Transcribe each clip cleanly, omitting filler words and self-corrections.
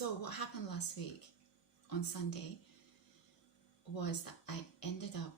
So what happened last week on Sunday was that I ended up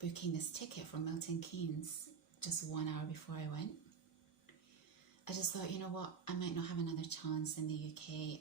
booking this ticket for Milton Keynes just 1 hour before I went. I just thought, you know what, I might not have another chance in the UK.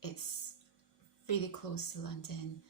It's really close to London.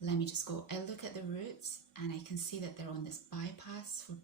Let me just go. I look at the routes and I can see that they're on this bypass for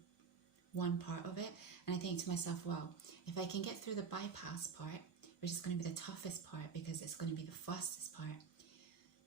one part of it. And I think to myself, well, if I can get through the bypass part, which is going to be the toughest part because it's going to be the fastest part,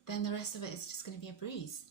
then the rest of it is just going to be a breeze.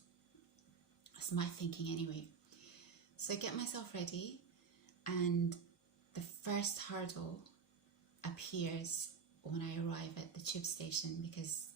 That's my thinking anyway. So I get myself ready and the first hurdle appears when I arrive at the tube station because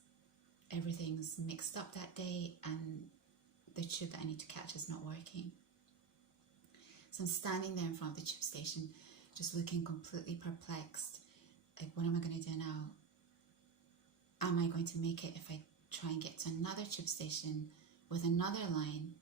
everything's mixed up that day and the tube that I need to catch is not working. So I'm standing there in front of the tube station just looking completely perplexed. Like, what am I going to do now? Am I going to make it if I try and get to another tube station with another line?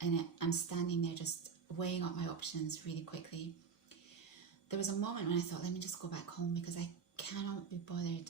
And I'm standing there just weighing up my options really quickly. There was a moment when I thought, let me just go back home because I cannot be bothered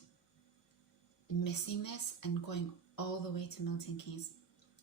missing this and going all the way to Milton Keynes.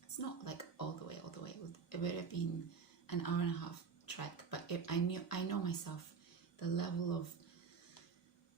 It's not like all the way. It would have been an hour and a half trek, but I know myself, the level of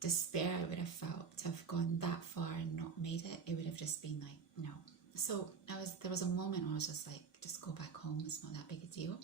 despair I would have felt to have gone that far and not made it. It would have just been like, no. So there was a moment where I was just like, just go back home, it's not that big a deal.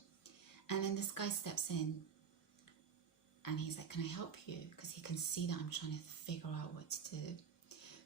And then this guy steps in and he's like, can I help you? Because he can see that I'm trying to figure out what to do.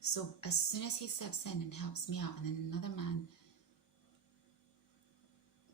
So as soon as he steps in and helps me out, and then another man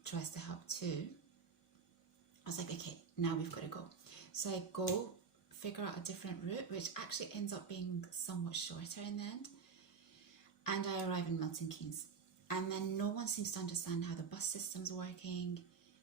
tries to help too, I was like, okay, now we've got to go. So I go figure out a different route, which actually ends up being somewhat shorter in the end. And I arrive in Milton Keynes. And then no one seems to understand how the bus system's working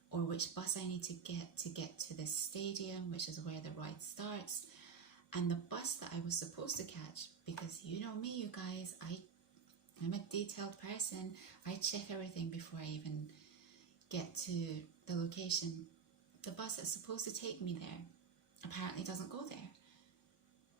or which bus I need to get to this stadium, which is where the ride starts. And the bus that I was supposed to catch, because you know me, you guys, I'm a detailed person. I check everything before I even get to the location. The bus that's supposed to take me there apparently doesn't go there.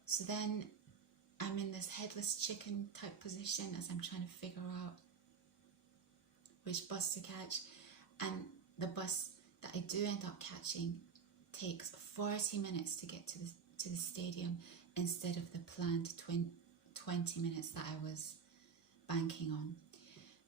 So then I'm in this headless chicken type position as I'm trying to figure out which bus to catch. And the bus that I do end up catching takes 40 minutes to get to the stadium instead of the planned 20 minutes that I was banking on.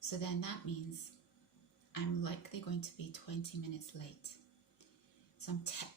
So then that means I'm likely going to be 20 minutes late. So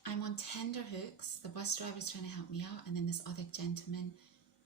I'm on tender hooks. The bus driver's trying to help me out, and then this other gentleman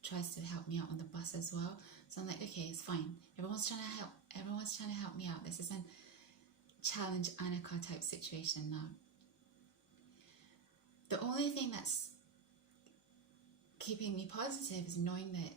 tries to help me out on the bus as well. So I'm like, okay, it's fine. Everyone's trying to help me out. This is a challenge Annika type situation now. The only thing that's keeping me positive is knowing that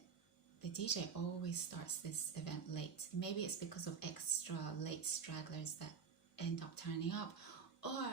the DJ always starts this event late. Maybe it's because of extra late stragglers that end up turning up, or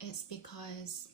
it's because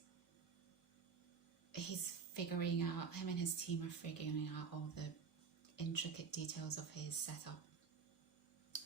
him and his team are figuring out all the intricate details of his setup.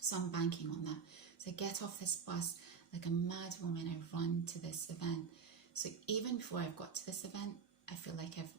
So I'm banking on that. So I get off this bus like a mad woman. I run to this event. So even before I've got to this event, I feel like I've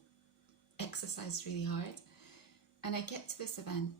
exercised really hard. And I get to this event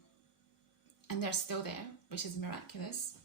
and they're still there, which is miraculous,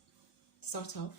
sort of.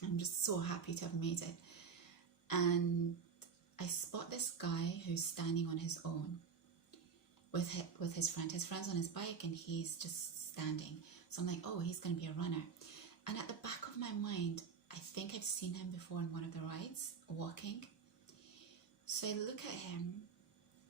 I'm just so happy to have made it. And I spot this guy who's standing on his own with his friend. His friend's on his bike and he's just standing. So I'm like, oh, he's going to be a runner. And at the back of my mind, I think I've seen him before on one of the rides, walking. So I look at him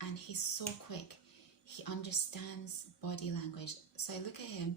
and he's so quick. He understands body language. So I look at him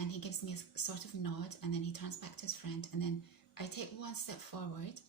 and he gives me a sort of nod, and then he turns back to his friend, and then I take one step forward,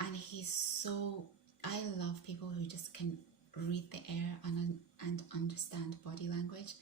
and I love people who just can read the air and understand body language.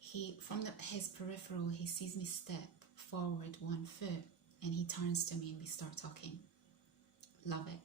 His peripheral, he sees me step forward 1 foot, and he turns to me and we start talking. Love it.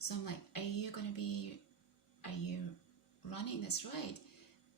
So I'm like, are you running this ride?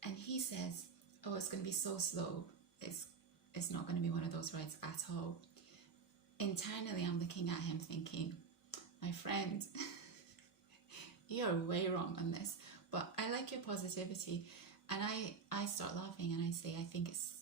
And he says, oh, it's going to be so slow. It's not going to be one of those rides at all. Internally, I'm looking at him thinking, my friend, you're way wrong on this. But I like your positivity. And I start laughing and I say, I think it's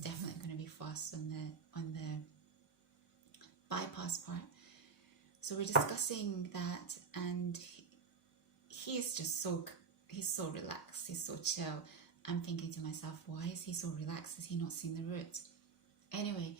definitely going to be fast on the bypass part. So we're discussing that, and he's just he's so relaxed, he's so chill. I'm thinking to myself, why is he so relaxed? Has he not seen the route? Anyway,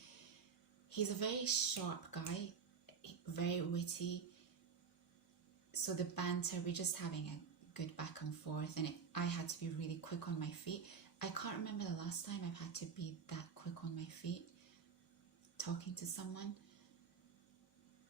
he's a very sharp guy, very witty. So the banter, we're just having a good back and forth, and I had to be really quick on my feet. I can't remember the last time I've had to be that quick on my feet talking to someone.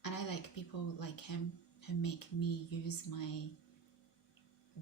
And I like people like him who make me use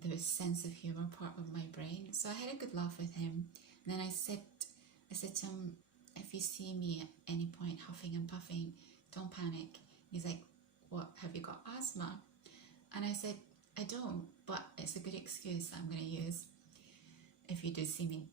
the sense of humor part of my brain. So I had a good laugh with him. And then I said to him, if you see me at any point huffing and puffing, don't panic. He's like, what, have you got asthma? And I said, I don't, but it's a good excuse I'm going to use if you do see me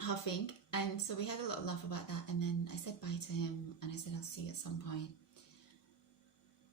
huffing. And so we had a little laugh about that. And then I said bye to him, and I said, I'll see you at some point.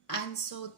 And so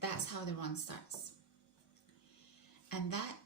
that's how the run starts. And that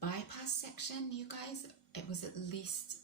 bypass section, you guys, it was at least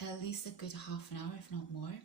a good half an hour, if not more.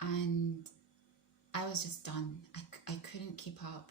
And I was just done. I couldn't keep up,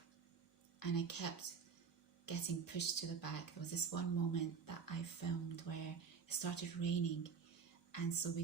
and I kept getting pushed to the back. There was this one moment that I filmed where it started raining, and so the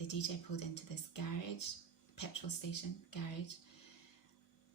DJ pulled into this garage, petrol station garage,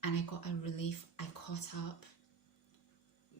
and I got a relief. I caught up,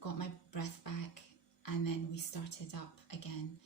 got my breath back, and then we started up again.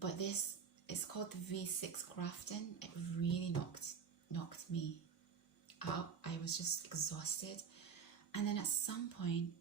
But it's called the V6 Grafton. It really knocked me out. I was just exhausted. And then at some point,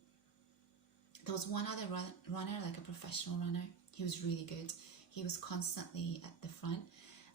there was one other runner, like a professional runner. He was really good. He was constantly at the front.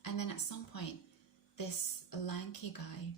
And then at some point, this lanky guy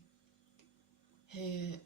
who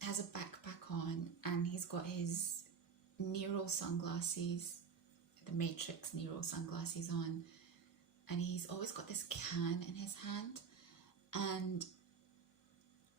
has a backpack on, and he's got his Nero sunglasses, the Matrix Nero sunglasses on, and he's always got this can in his hand. And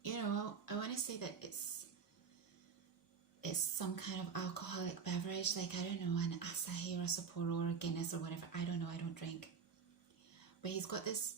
you know, I want to say that it's some kind of alcoholic beverage, like, I don't know, an Asahi or a Sapporo or a Guinness or whatever. I don't know, I don't drink. But he's got this,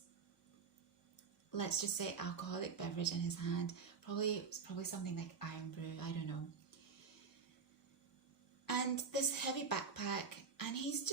let's just say, alcoholic beverage in his hand. It's probably something like Iron Brew, I don't know. And this heavy backpack, and he's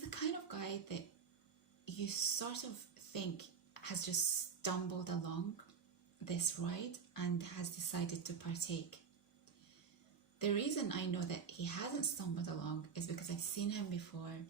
the kind of guy that you sort of think has just stumbled along this ride and has decided to partake. The reason I know that he hasn't stumbled along is because I've seen him before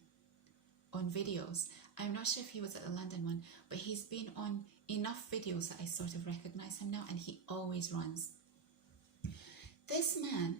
on videos. I'm not sure if he was at the London one, but he's been on enough videos that I sort of recognize him now, and he always runs. This man,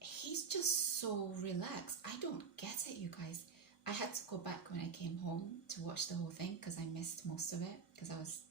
he's just so relaxed. I don't get it, you guys. I had to go back when I came home to watch the whole thing because I missed most of it because I was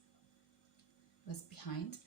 behind.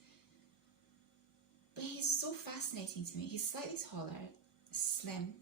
But he's so fascinating to me. He's slightly taller, slim,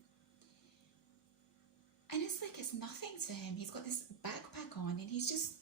and it's like it's nothing to him. He's got this backpack on, and he's just,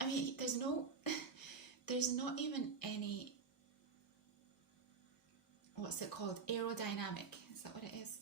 I mean, there's not even any, what's it called, aerodynamic, is that what it is?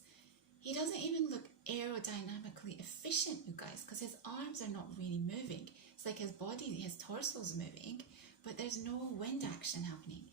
He doesn't even look aerodynamically efficient, you guys, because his arms are not really moving. It's like his body, his torso's moving, but there's no wind action happening.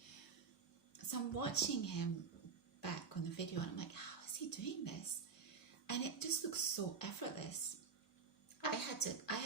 So I'm watching him back on the video, and I'm like, how is he doing this? And it just looks so effortless. I had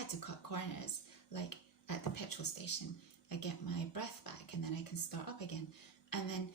to cut corners, like at the petrol station. I get my breath back, and then I can start up again. And then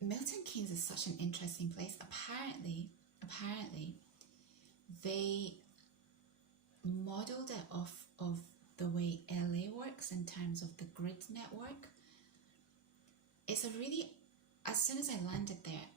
Milton Keynes is such an interesting place. Apparently, they modeled it off of the way LA works in terms of the grid network. It's a really, as soon as I landed there,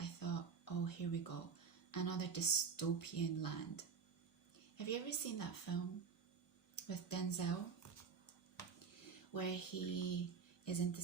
I thought, oh, here we go, another dystopian land. Have you ever seen that film with Denzel, where he is in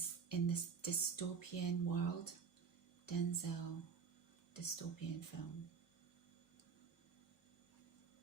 this dystopian world? Denzel, dystopian film.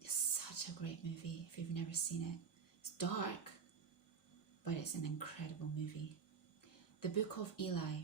It's such a great movie if you've never seen it. It's dark, but it's an incredible movie. The Book of Eli.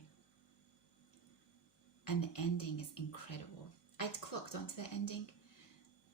and the ending is incredible. I'd clocked onto the ending,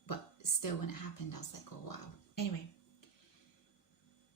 but still when it happened I was like, oh wow. Anyway,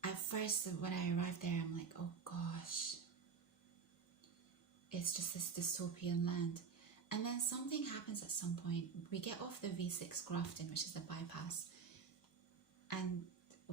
at first when I arrived there, I'm like, oh gosh, it's just this dystopian land. And then something happens at some point. We get off the V6 Grafton, which is the bypass, and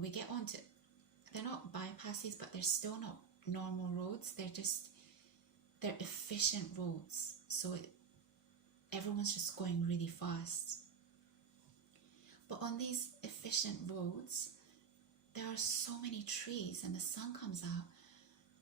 we get onto, they're not bypasses, but they're still not normal roads. They're efficient roads. So everyone's just going really fast. But on these efficient roads, there are so many trees and the sun comes out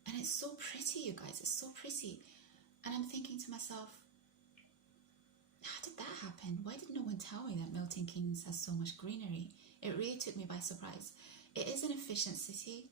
and it's so pretty, you guys, it's so pretty. And I'm thinking to myself, how did that happen? Why did no one tell me that Milton Keynes has so much greenery? It really took me by surprise. It is an efficient city,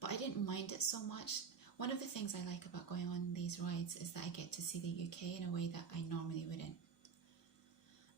but I didn't mind it so much. One of the things I like about going on these rides is that I get to see the UK in a way that I normally wouldn't.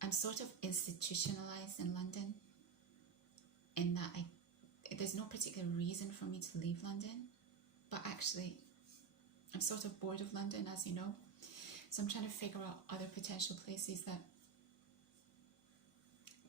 I'm sort of institutionalized in London in that there's no particular reason for me to leave London, but actually I'm sort of bored of London, as you know. So I'm trying to figure out other potential places that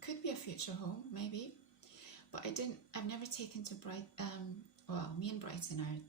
could be a future home, maybe. But I've never taken to well, me and Brighton are,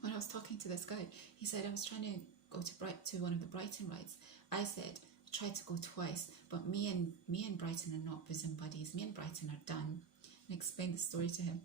when I was talking to this guy, he said I was trying to go to one of the Brighton rides. I said, I tried to go twice, but me and Brighton are not bosom buddies. Me and Brighton are done. And I explained the story to him.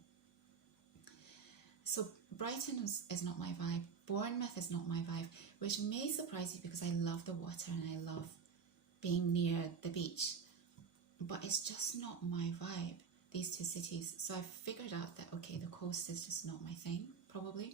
So Brighton is not my vibe. Bournemouth is not my vibe, which may surprise you because I love the water and I love being near the beach. But it's just not my vibe, these two cities. So I figured out that, okay, the coast is just not my thing, probably.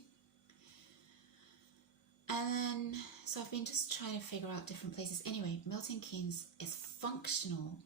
And then, so I've been just trying to figure out different places. Anyway, Milton Keynes is functional,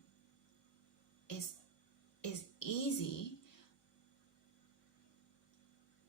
is easy.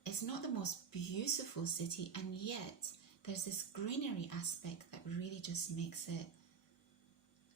It's not the most beautiful city, and yet there's this greenery aspect that really just makes it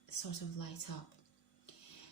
sort of light up.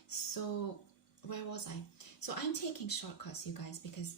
So where was I? So I'm taking shortcuts, you guys, because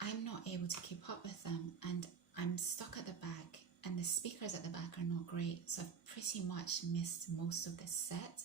I'm not able to keep up with them, and I'm stuck at the back, and the speakers at the back are not great, so I've pretty much missed most of this set.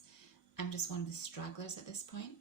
I'm just one of the stragglers at this point.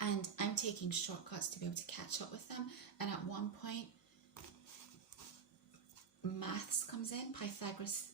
And I'm taking shortcuts to be able to catch up with them. And at one point, maths comes in, Pythagoras.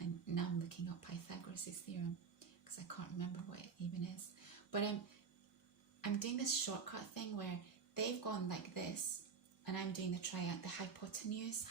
And now I'm looking up Pythagoras' theorem because I can't remember what it even is. But I'm doing this shortcut thing where they've gone like this, and I'm doing the triangle, the hypotenuse.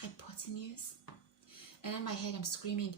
And in my head, I'm screaming,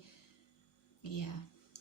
yeah,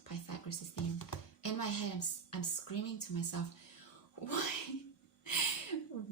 Pythagoras' theorem. In my head, I'm screaming to myself,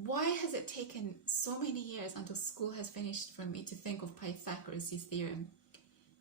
why has it taken so many years until school has finished for me to think of Pythagoras' theorem?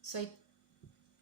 So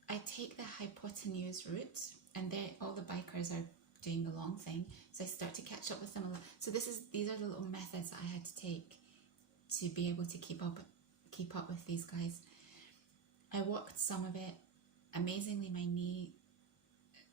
I take the hypotenuse route, and all the bikers are doing the long thing, so I start to catch up with them a lot. So these are the little methods that I had to take to be able to keep up with these guys. I walked some of it. Amazingly, my knee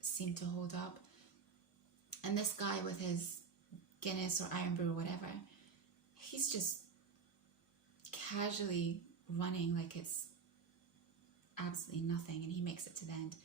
seemed to hold up. And this guy with his Guinness or Iron Brew or whatever, he's just casually running like it's absolutely nothing, and he makes it to the end.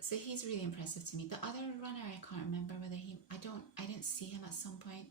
So he's really impressive to me. The other runner, I can't remember whether I didn't see him at some point,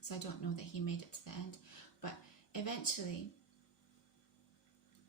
so I don't know that he made it to the end. But eventually,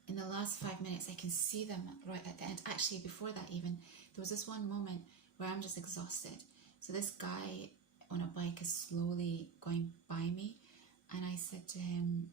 in the last 5 minutes, I can see them right at the end. Actually, before that even, there was this one moment where I'm just exhausted. So this guy on a bike is slowly going by me, and I said to him,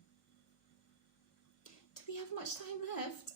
do we have much time left?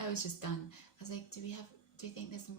I was just done. I was like, do you think there's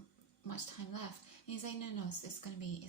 much time left? And he's like, no, it's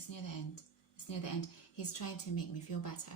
near the end. It's near the end. He's trying to make me feel better.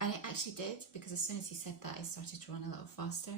And it actually did, because as soon as he said that, I started to run a little faster.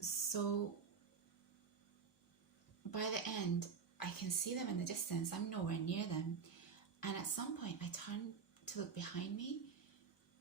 So by the end, I can see them in the distance. I'm nowhere near them. And at some point, I turn to look behind me,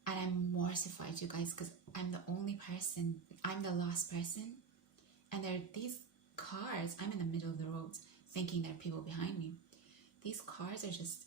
and I'm mortified, you guys, because I'm the only person, I'm the last person. And there are these cars, I'm in the middle of the road, thinking there are people behind me. These cars are just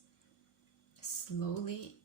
slowly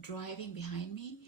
driving behind me,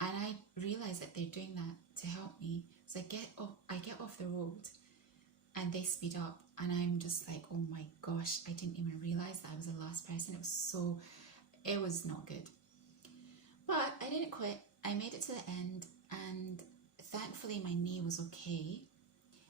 And I realize that they're doing that to help me. So I get off the road and they speed up, and I'm just like, oh my gosh, I didn't even realize that I was the last person. It was not good. But I didn't quit. I made it to the end, and thankfully my knee was okay.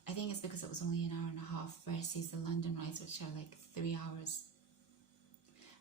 I think it's because it was only an hour and a half versus the London rides, which are like 3 hours.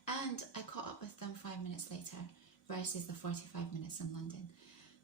And I caught up with them 5 minutes later versus the 45 minutes in London.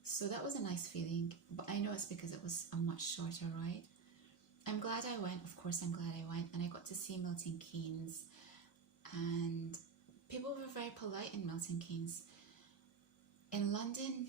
So that was a nice feeling, but I know it's because it was a much shorter ride. I'm glad I went, of course I'm glad I went, and I got to see Milton Keynes, and people were very polite in Milton Keynes. In London,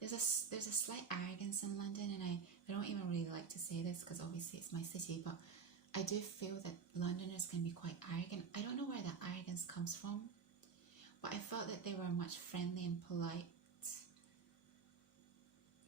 there's a slight arrogance in London, and I don't even really like to say this because obviously it's my city, but I do feel that Londoners can be quite arrogant. I don't know where that arrogance comes from, but I felt that they were a much friendly and polite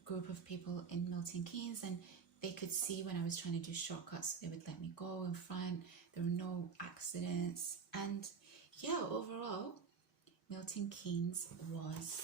group of people in Milton Keynes, and they could see when I was trying to do shortcuts, so they would let me go in front. There were no accidents, and yeah, overall Milton Keynes was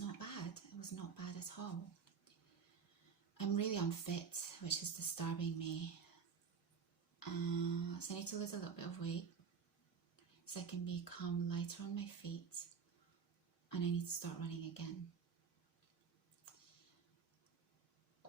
not bad. It was not bad at all. I'm really unfit, which is disturbing me. So I need to lose a little bit of weight so I can become lighter on my feet, and I need to start running again.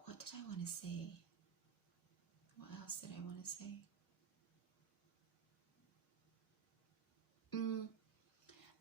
What did I want to say? What else did I want to say?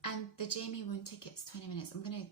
And the Jamie Woon tickets, 20 minutes. I'll try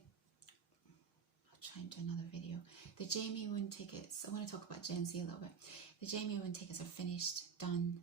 and do another video. The Jamie Woon tickets, I want to talk about Gen Z a little bit. The Jamie Woon tickets are finished, done,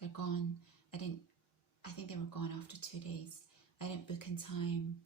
they're gone. I think they were gone after 2 days. I didn't book in time,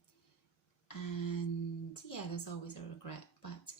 and yeah, there's always a regret, but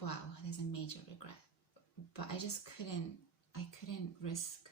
wow, there's a major regret. But I couldn't risk,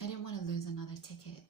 I didn't want to lose another ticket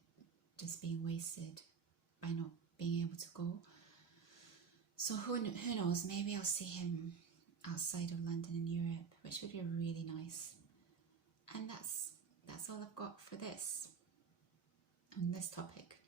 just being wasted by not being able to go. So who knows, maybe I'll see him outside of London in Europe, which would be really nice. And that's all I've got for this, on this topic.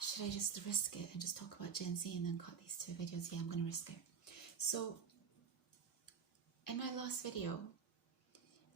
Should I just risk it and just talk about Gen Z and then cut these 2 videos? Yeah, I'm going to risk it. So, in my last video,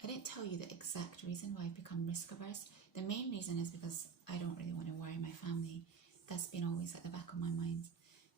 I didn't tell you the exact reason why I've become risk averse. The main reason is because I don't really want to worry my family. That's been always at the back of my mind.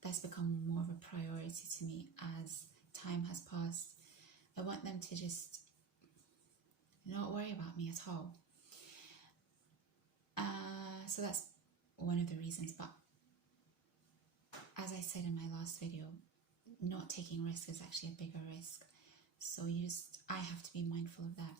That's become more of a priority to me as time has passed. I want them to just not worry about me at all. So that's one of the reasons. But as I said in my last video, not taking risk is actually a bigger risk. So I have to be mindful of that.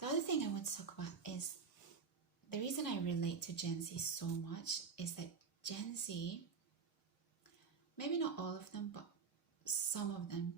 The other thing I want to talk about is the reason I relate to Gen Z so much is that Gen Z, maybe not all of them, but some of them,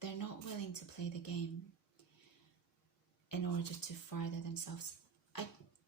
they're not willing to play the game in order to further themselves.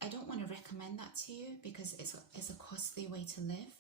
I don't want to recommend that to you because it's a costly way to live,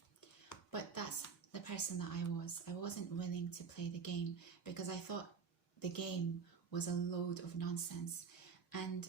but that's the person that I was. I wasn't willing to play the game because I thought the game was a load of nonsense. And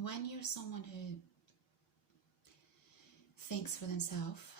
when you're someone who thinks for themselves,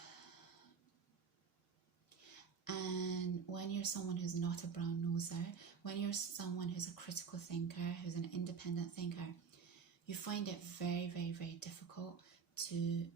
and when you're someone who's not a brown noser, when you're someone who's a critical thinker, who's an independent thinker, you find it very, very, very difficult to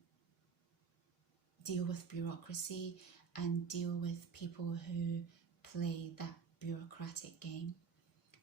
deal with bureaucracy and deal with people who play that bureaucratic game.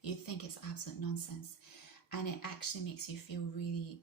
You think it's absolute nonsense, and it actually makes you feel really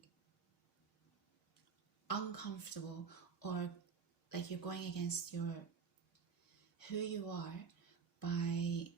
uncomfortable, or like you're going against who you are by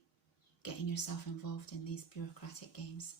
getting yourself involved in these bureaucratic games.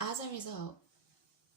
As a result,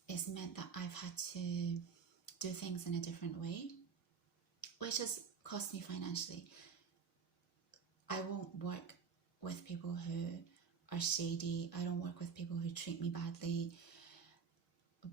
it's meant that I've had to do things in a different way, which has cost me financially. I won't work with people who are shady. I don't work with people who treat me badly.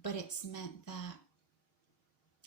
But it's meant that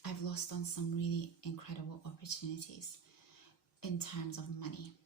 I've lost on some really incredible opportunities in terms of money.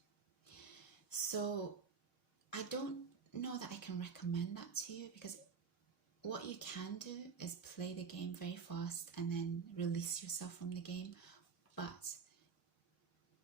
So I don't know that I can recommend that to you because what you can do is play the game very fast and then release yourself from the game. But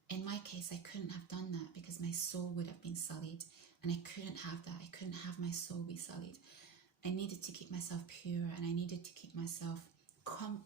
in my case, I couldn't have done that because my soul would have been sullied, and I couldn't have that. I couldn't have my soul be sullied. I needed to keep myself pure, and I needed to keep myself confident.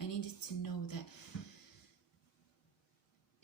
I needed to know that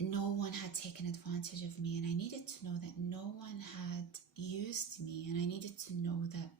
no one had taken advantage of me, and I needed to know that no one had used me, and I needed to know that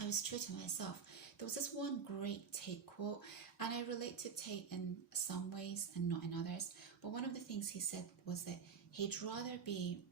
I was true to myself. There was this one great Tate quote, and I relate to Tate in some ways and not in others, but one of the things he said was that he'd rather be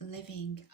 living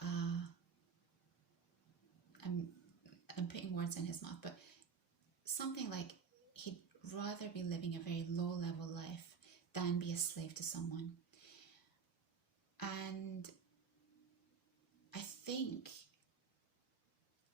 I'm putting words in his mouth, but something like he'd rather be living a very low level life than be a slave to someone. And I think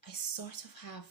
I sort of have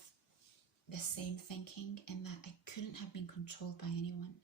the same thinking in that I couldn't have been controlled by anyone,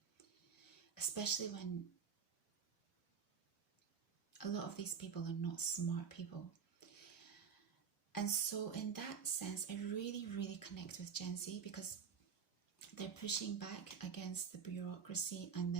especially when a lot of these people are not smart people. And so in that sense, I really, really connect with Gen Z because they're pushing back against the bureaucracy and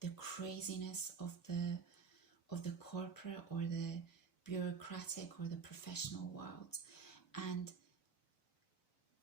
the craziness of the corporate or the bureaucratic or the professional world. And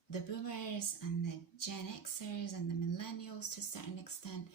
the boomers and the Gen Xers and the millennials to a certain extent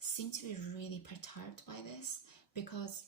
seem to be really perturbed by this because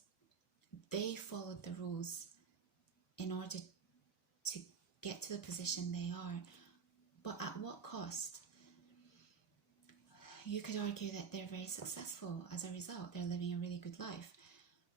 they followed the rules in order to get to the position they are. But at what cost? You could argue that they're very successful as a result. They're living a really good life.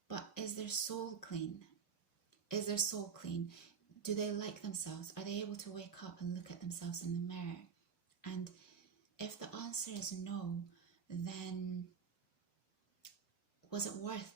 But is their soul clean? Is their soul clean? Do they like themselves? Are they able to wake up and look at themselves in the mirror? And if the answer is no, then was it worth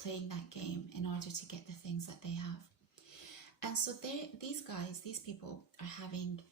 playing that game in order to get the things that they have? And so these guys, these people are having,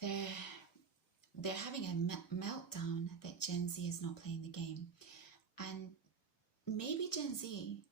they're having a meltdown that Gen Z is not playing the game. And maybe Gen Z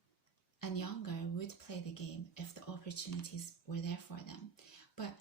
and younger would play the game if the opportunities were there for them. But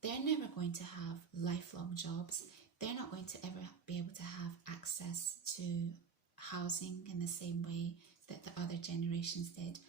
they're never going to have lifelong jobs. They're not going to ever be able to have access to housing in the same way that the other generations did.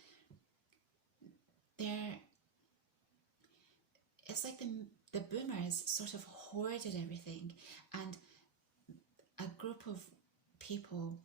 It's like the boomers sort of hoarded everything, and a group of people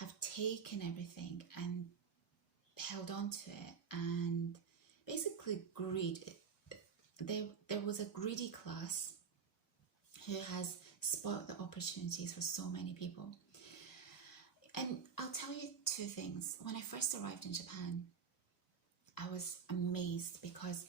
have taken everything and held on to it, and basically greed. There was a greedy class who has spoiled the opportunities for so many people. And I'll tell you two things. When I first arrived in Japan, I was amazed because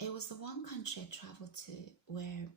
it was the one country I traveled to where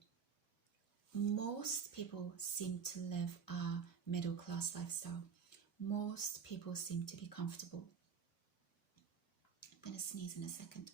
most people seem to live a middle class lifestyle. Most people seem to be comfortable. I'm going to sneeze in a second.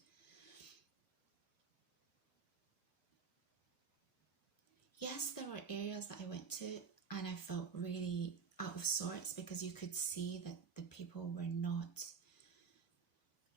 Yes, there were areas that I went to and I felt really out of sorts because you could see that the people were not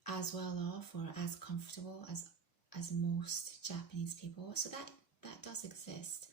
as well off or as comfortable as most Japanese people. So that does exist,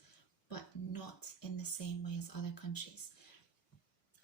but not in the same way as other countries.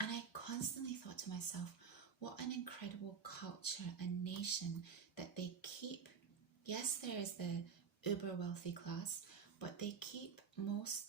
And I constantly thought to myself, what an incredible culture and nation that they keep. Yes, there is the uber wealthy class, but they keep most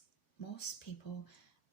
people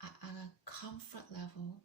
at a comfort level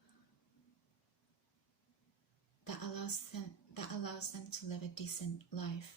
that allows them to live a decent life.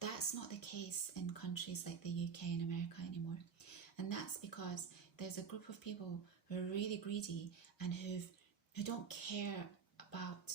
That's not the case in countries like the UK and America anymore. And that's because there's a group of people who are really greedy and who don't care about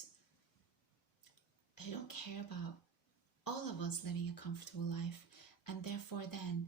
all of us living a comfortable life. And therefore then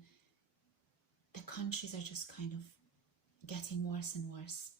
the countries are just kind of getting worse and worse.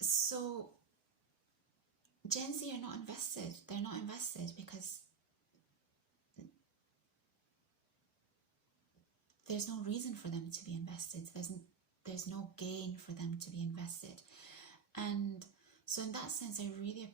So Gen Z are not invested. They're not invested because there's no reason for them to be invested. There's no gain for them to be invested. And So in that sense, I really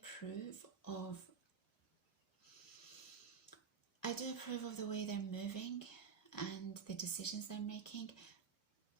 I do approve of the way they're moving and the decisions they're making.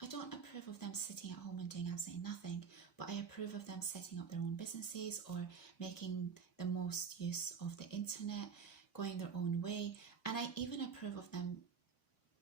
I don't approve of them sitting at home and doing absolutely nothing, but I approve of them setting up their own businesses or making the most use of the internet, going their own way. And I even approve of them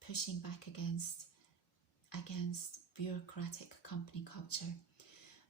pushing back against bureaucratic company culture.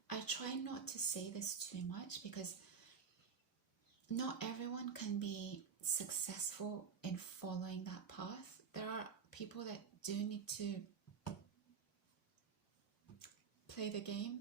I try not to say this too much because not everyone can be successful in following that path. There are people that do need to play the game.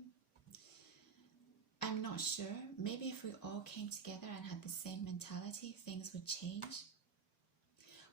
I'm not sure. Maybe if we all came together and had the same mentality, things would change.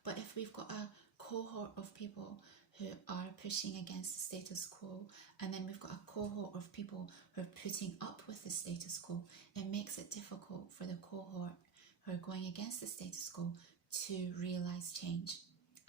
But if we've got a cohort of people who are pushing against the status quo, and then we've got a cohort of people who are putting up with the status quo, it makes it difficult for the cohort who are going against the status quo to realize change.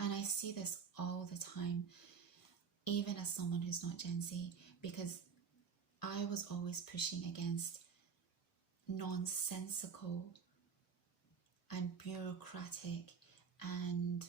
And I see this all the time, even as someone who's not Gen Z, because I was always pushing against nonsensical and bureaucratic and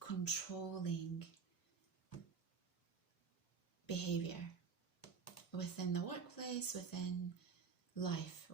controlling behavior within the workplace, within life.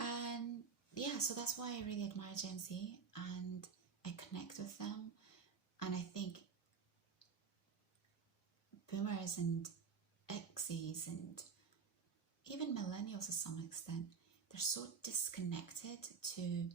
And yeah, so that's why I really admire Gen Z and I connect with them. And I think boomers and X's and even millennials to some extent, they're so disconnected to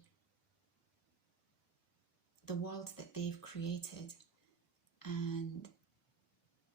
the world that they've created, and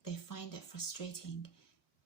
they find it frustrating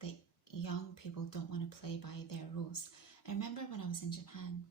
that young people don't want to play by their rules. I remember when I was in Japan,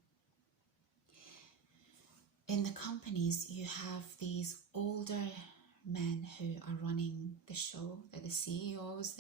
in the companies you have these older men who are running the show, they're the CEOs,